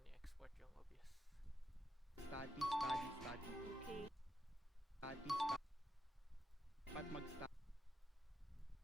kailangan i-export yung OBS. Study. Okay. Study. Dapat mag-study.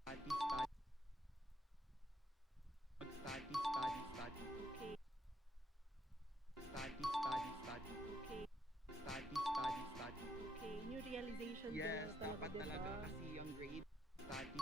Study. Mag-study. Okay. Study. Okay. Study. Okay. New realization Yes, talaga, dapat diba? talaga kasi yung grade. Study.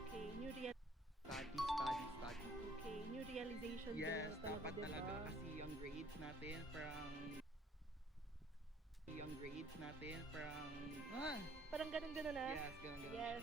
Okay. New real. Study. Okay. New realization Yes, talaga, dapat diba? talaga kasi yung grades natin from Parang ganun na. yes, ganun. Yes.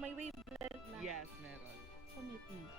May wavelength na. Yes, meron. Commitment.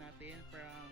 Natin from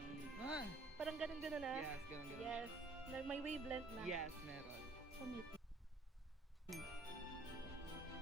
Parang ganun na. yes, ganun. Yes. May wavelength na. Yes, meron. Commitment.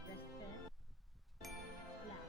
Respect. Love.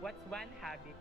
What's one habit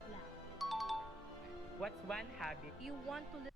Love. What's one habit You want to live.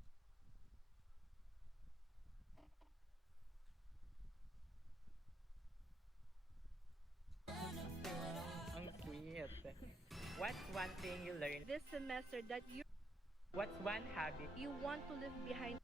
ang sweet? What's one thing you learned? This semester that you What's one habit want to leave behind.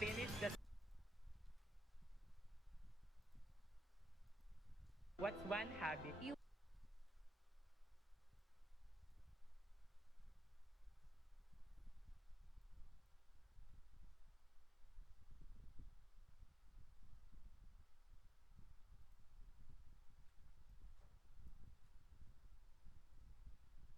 finish the What's one habit You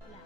love.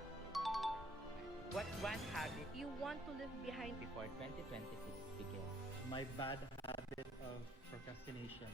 What's one habit You want to leave behind. before 2026 begins? My bad habit of procrastination.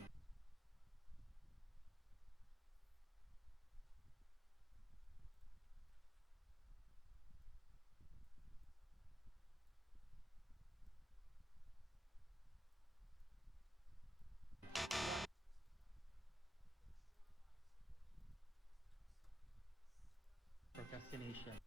Procrastination.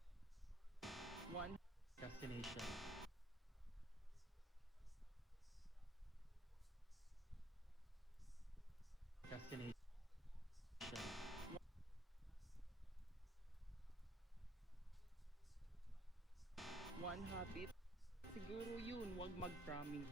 One. Procrastination. Procrastination. One habit. Siguro yun, wag mag-cramming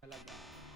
talaga.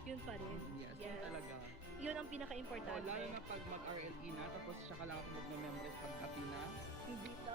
Yun pa rin. Yes, yun talaga. Yun ang O, pinaka-importante. lalo na pag mag-RLE na, tapos siya ka lang ako mag-memorize pag happy na. Hindi to.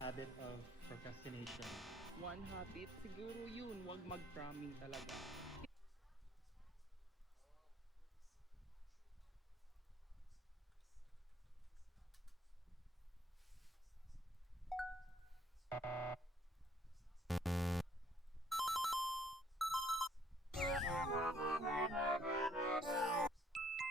Habit of procrastination. One habit. Siguro yun, wag mag-cramming talaga.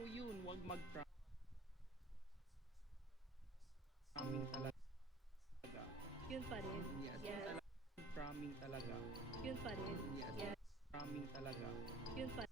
So yun, wag mag-cramming talaga. Yun pa rin. Yes, yun talaga. Cramming talaga. Yun pa rin. Yes, cramming talaga. Yun pa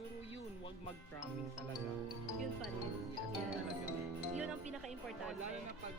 Siguro yun, wag mag-cramming talaga. Yun pa rin. Yes, yun talaga. Yun ang O, pinaka-importante. lalo na pag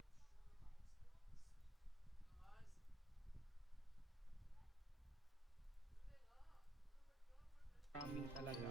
cramming talaga.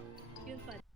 Yun pa rin.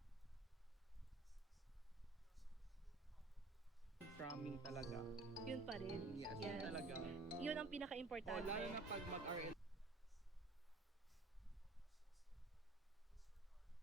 Cramming talaga. Yun pa rin. Yes, yun talaga. Yun ang O, pinaka-importante. lalo na pag mag-RL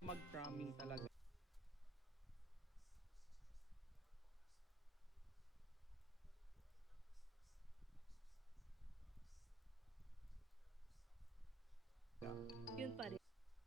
mag-cramming talaga.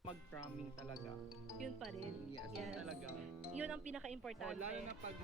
mag-cramming talaga. Yun pa rin. Yes, Yes. talaga. Yun ang O pinaka-importante. lalo na pag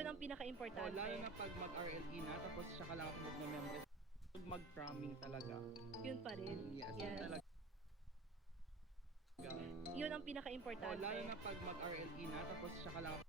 Yun ang pinaka-importante. mag-RLE na tapos siya ka lang ako magme-memorize. Mag-cramming talaga. Yun pa rin. Yes, Yes. talaga. Yun ang O pinaka-importante. lalo na pag mag-RLE na tapos siya ka lang ako.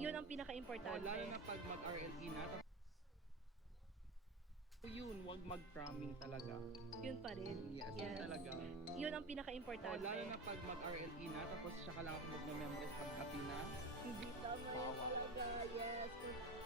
Yun ang O pinaka-importante. lalo na pag mag-RLE na tapos yun, wag mag-cramming talaga. Yun pa rin. Yes, Yes. talaga. Yun ang O pinaka-importante. lalo na pag mag-RLE na tapos siya ka lang ako magme-memorize pagkati na. Hindi tama yun talaga. Yes.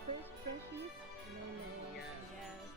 First precious? No, no. Yes. Yes.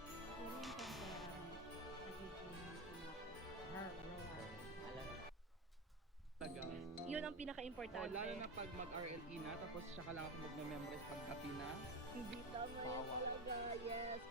Talaga. Yun ang O pinaka-importante. lalo na pag mag-RLE na tapos siya ka lang ako magme-memorize pagkati na. Hindi tama yun talaga. Yes.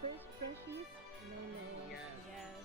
First precious? No, no. Yes. Yes.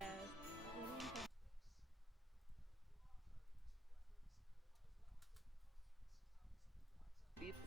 Yes.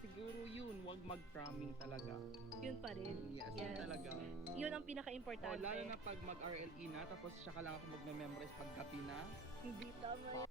Siguro yun, wag mag-cramming talaga. Yun pa rin. Yes, Yes. talaga. Yun ang O pinaka-importante. lalo na pag mag-RLE na tapos siya ka lang ako magme-memorize pagkati na. Hindi tama yun.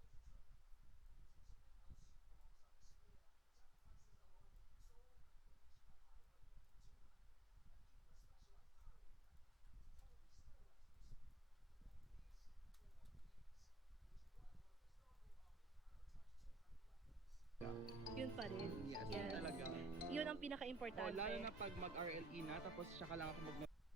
Yun pa rin. Yes, Yes. talaga. Yun ang O pinaka-importante. lalo na pag mag-RLE na tapos siya ka lang ako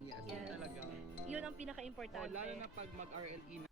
Yes, Yes. talaga. Yun ang O pinaka-importante. lalo na pag mag-RLE na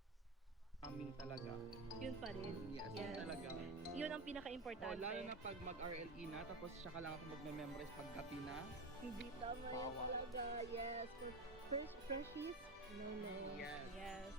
cramming talaga. Yun pa rin. Yes, Yes. talaga. Yun ang O pinaka-importante. lalo na pag mag-RLE na tapos siya ka lang ako magme-memorize pagkati na. Hindi tama yun talaga. Yes. First precious? No, no. Yes. Yes.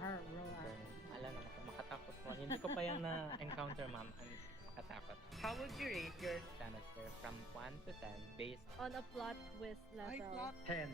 Alam na, makatakot mo. Hindi ko pa yan na-encounter, ma'am. Ang makatakot. How would you rate your semester from 1 to 10 based On a plot twist level. 10.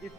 If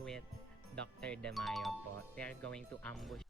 with Dr. Demayo po? They are going to ambush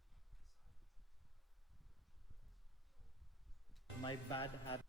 my bad habit,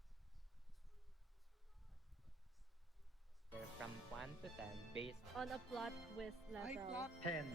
from 1 to 10 based On a plot twist level. 10.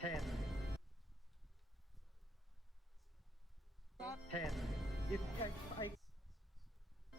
10. 10. If I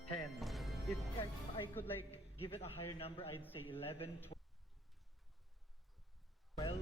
10. If I could like give it a higher number, I'd say 11, 12.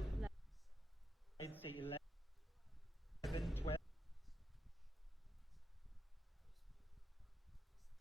I'd say 11, 12.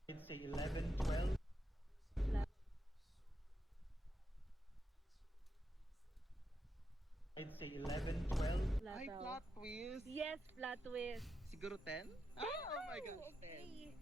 I'd say 11, 12. I'd say 11, 12. Ay, Level. plot twist. Yes, plot twist. Siguro 10? Oh my gosh, 10. Okay.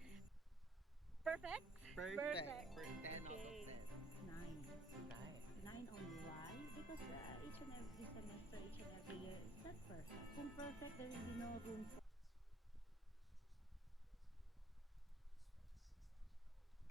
Perfect? Perfect. For 10 out of Okay. 10. 9. Nice. 9 only. Why? Because each and every semester, each and every year, it's not perfect. When perfect, there will be no room for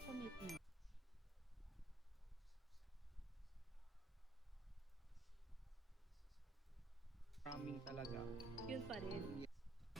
commitment. Cramming talaga. Yun pa rin.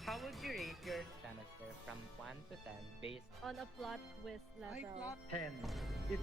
How would you rate your semester from 1 to 10 based On a plot twist Ay, level. plot. 10. If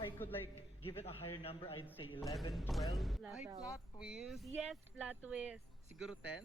I could like give it a higher number, I'd say 11, 12. Ay, Level. plot twist. Yes, plot twist. Siguro 10?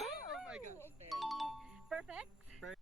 Oh my gosh, 10. Perfect? Per-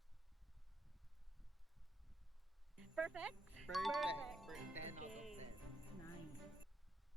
Perfect? Perfect. For 10 out of Okay. 10. 9.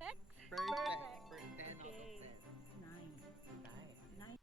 Perfect? Perfect. For 10 out of Okay. 10. 9. nice?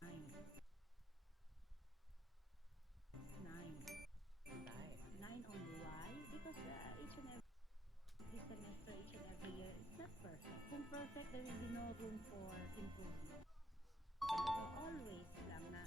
9. 9. 9. Nice. 9 only. Why? Because each and every semester, each and every year, it's not perfect. When perfect, there will be no room for improvement. Always lang na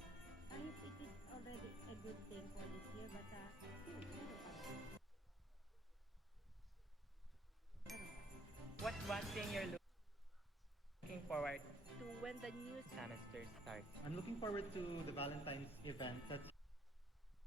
kahit it is already already a good thing for this year, but still, I don't know. What's one thing you're looking forward To when the new semester starts? I'm looking forward to the Valentine's event that's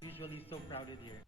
usually so crowded here.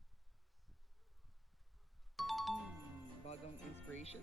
Bagong inspiration?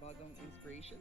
Bagong inspiration?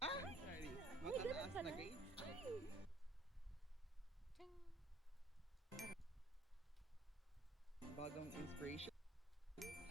Sorry. Matataas na grade? Bagong inspiration?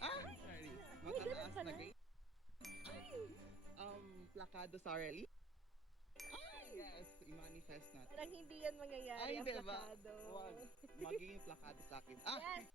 Sorry. Matataas na grade? Plakado sa rally? Yes, i-manifest natin. Parang hindi yan mangyayari Ay, ang di ba? plakado. Wag. Magiging plakado sa akin. Yes,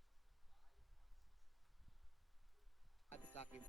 Plakado sa akin.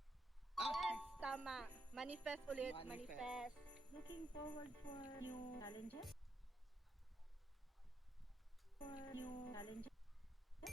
yes, tama. Manifest ulit, Manifest. manifest. Looking forward for new challenges.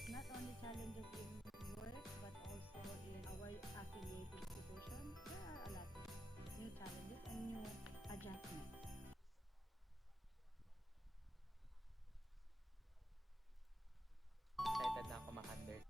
Not only challenges in work, but also in our affiliate institutions. There are a lot of new challenges and new adjustments. Excited na ako makander.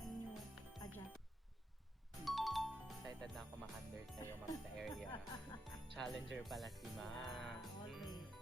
And new adjustments. Excited na ako makander sa'yo, ma'am, sa area. Challenger pala si ma'am. Always.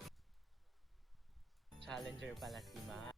Challenger pala si ma'am.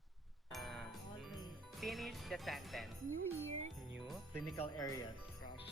Always. Finish the sentence. New Year. New Clinical areas. Crush.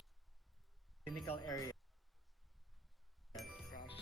Clinical areas. Crush.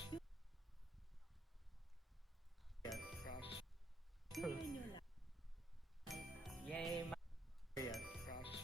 Yes. Crush. New in your life. Yay, ma'am. Areas. Crush.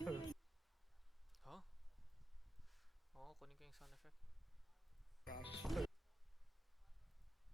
Perfect. Huh? Oo, kunin ko yung sound effect. Crush.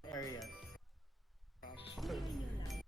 Areas. Crush. New in your life.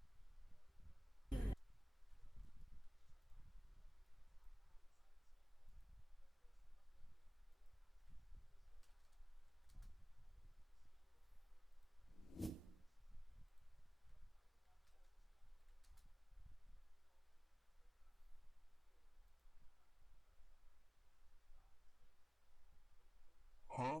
Huh?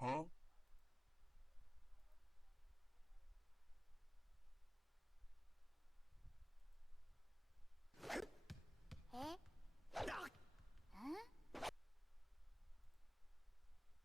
Huh?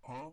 Huh?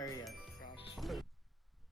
Areas. Crush.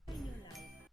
In your life.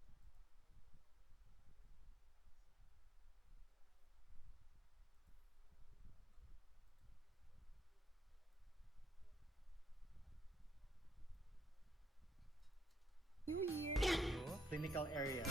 New Year. New Clinical areas.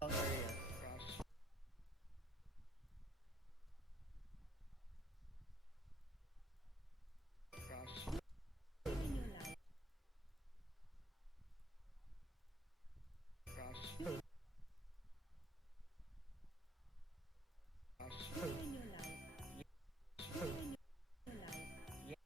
Clinical areas. Crush. Crush. In your life. Crush. Crush. In your life. In your life.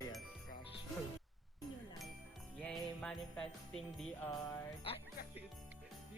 Areas. Crush. In your life. Yay, manifesting the art. Ay, kasi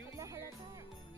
New Nahalata. Year, new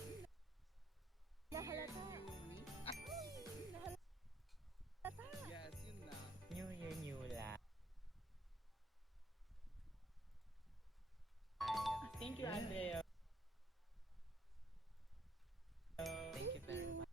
me. Nahalata. New me. Nahalata. Yes, yun na. New Year, new life. Thank you, Andrea. Thank you very much.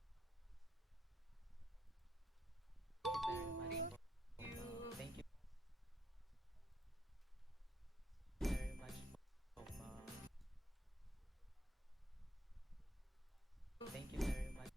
Thank you very much. Thank you very much.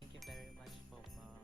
Thank you very much po, ma'am.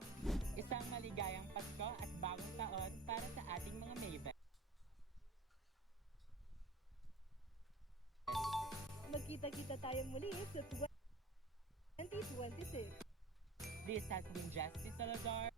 Isang maligayang Pasko at bagong taon para sa ating mga Maven. Magkita-kita tayong muli sa 2026. This has been Justice Salazar.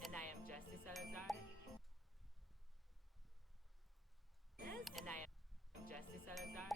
And I am Justice Salazar. And I am Justice Salazar.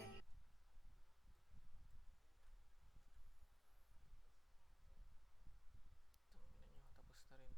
Tangina nyo, tapos na rin.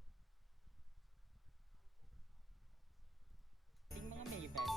Ating mga Maven.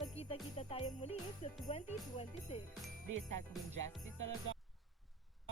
Magkita-kita tayong muli sa 2026. This has been Justice Salazar.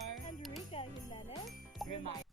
Andrika Jimenez. Remind.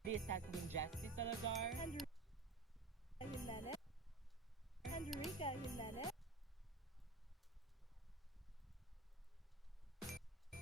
This has been Justice Salazar. Andrika Jimenez. Andrika Jimenez.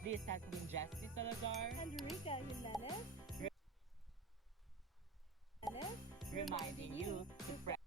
This has been Justice Salazar. Andrika Jimenez. Jimenez. Reminding you to press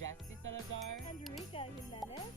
Justice Salazar. Andrika Jimenez.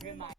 Remind.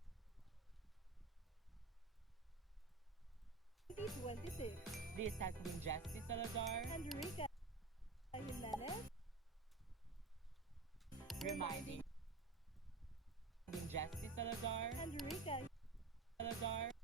2026. This has been Justice Salazar. Andrika Jimenez. Reminding. Justice Salazar. Andrika Salazar.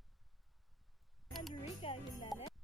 Andrika Jimenez.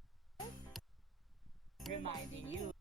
Reminding you.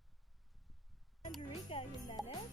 Andrika Jimenez.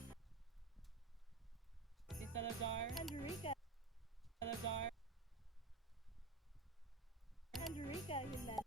Justice Salazar. Andrika Salazar. Andrika Jimenez.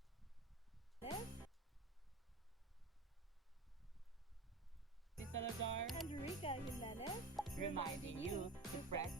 Justice Salazar. Andrika Jimenez. Reminding you to press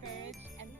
courage and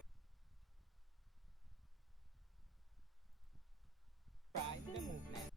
pride the movement.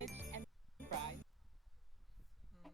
Courage and pride. Hmm.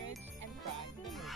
Courage and pride the movement.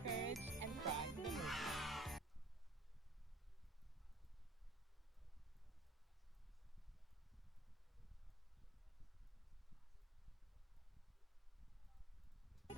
Courage and pride the movement.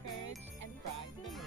Courage and pride the movement.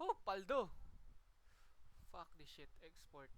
Oh, paldo! Fuck this shit. Export.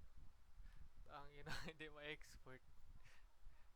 Ang ina, hindi ma-export.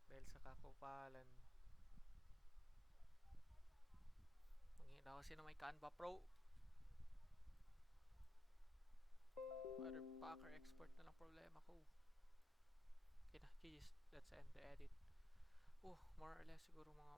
Dahil sa kakupalan. Ang ina kasi na may Canva Pro. Motherfucker, export na lang problema ko. Okay na, GG's. Let's end the edit. Oh, more or less siguro mga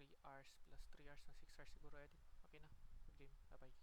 3 hours plus 3 hours na 6 hours siguro edit. Okay na, good game. Bye bye.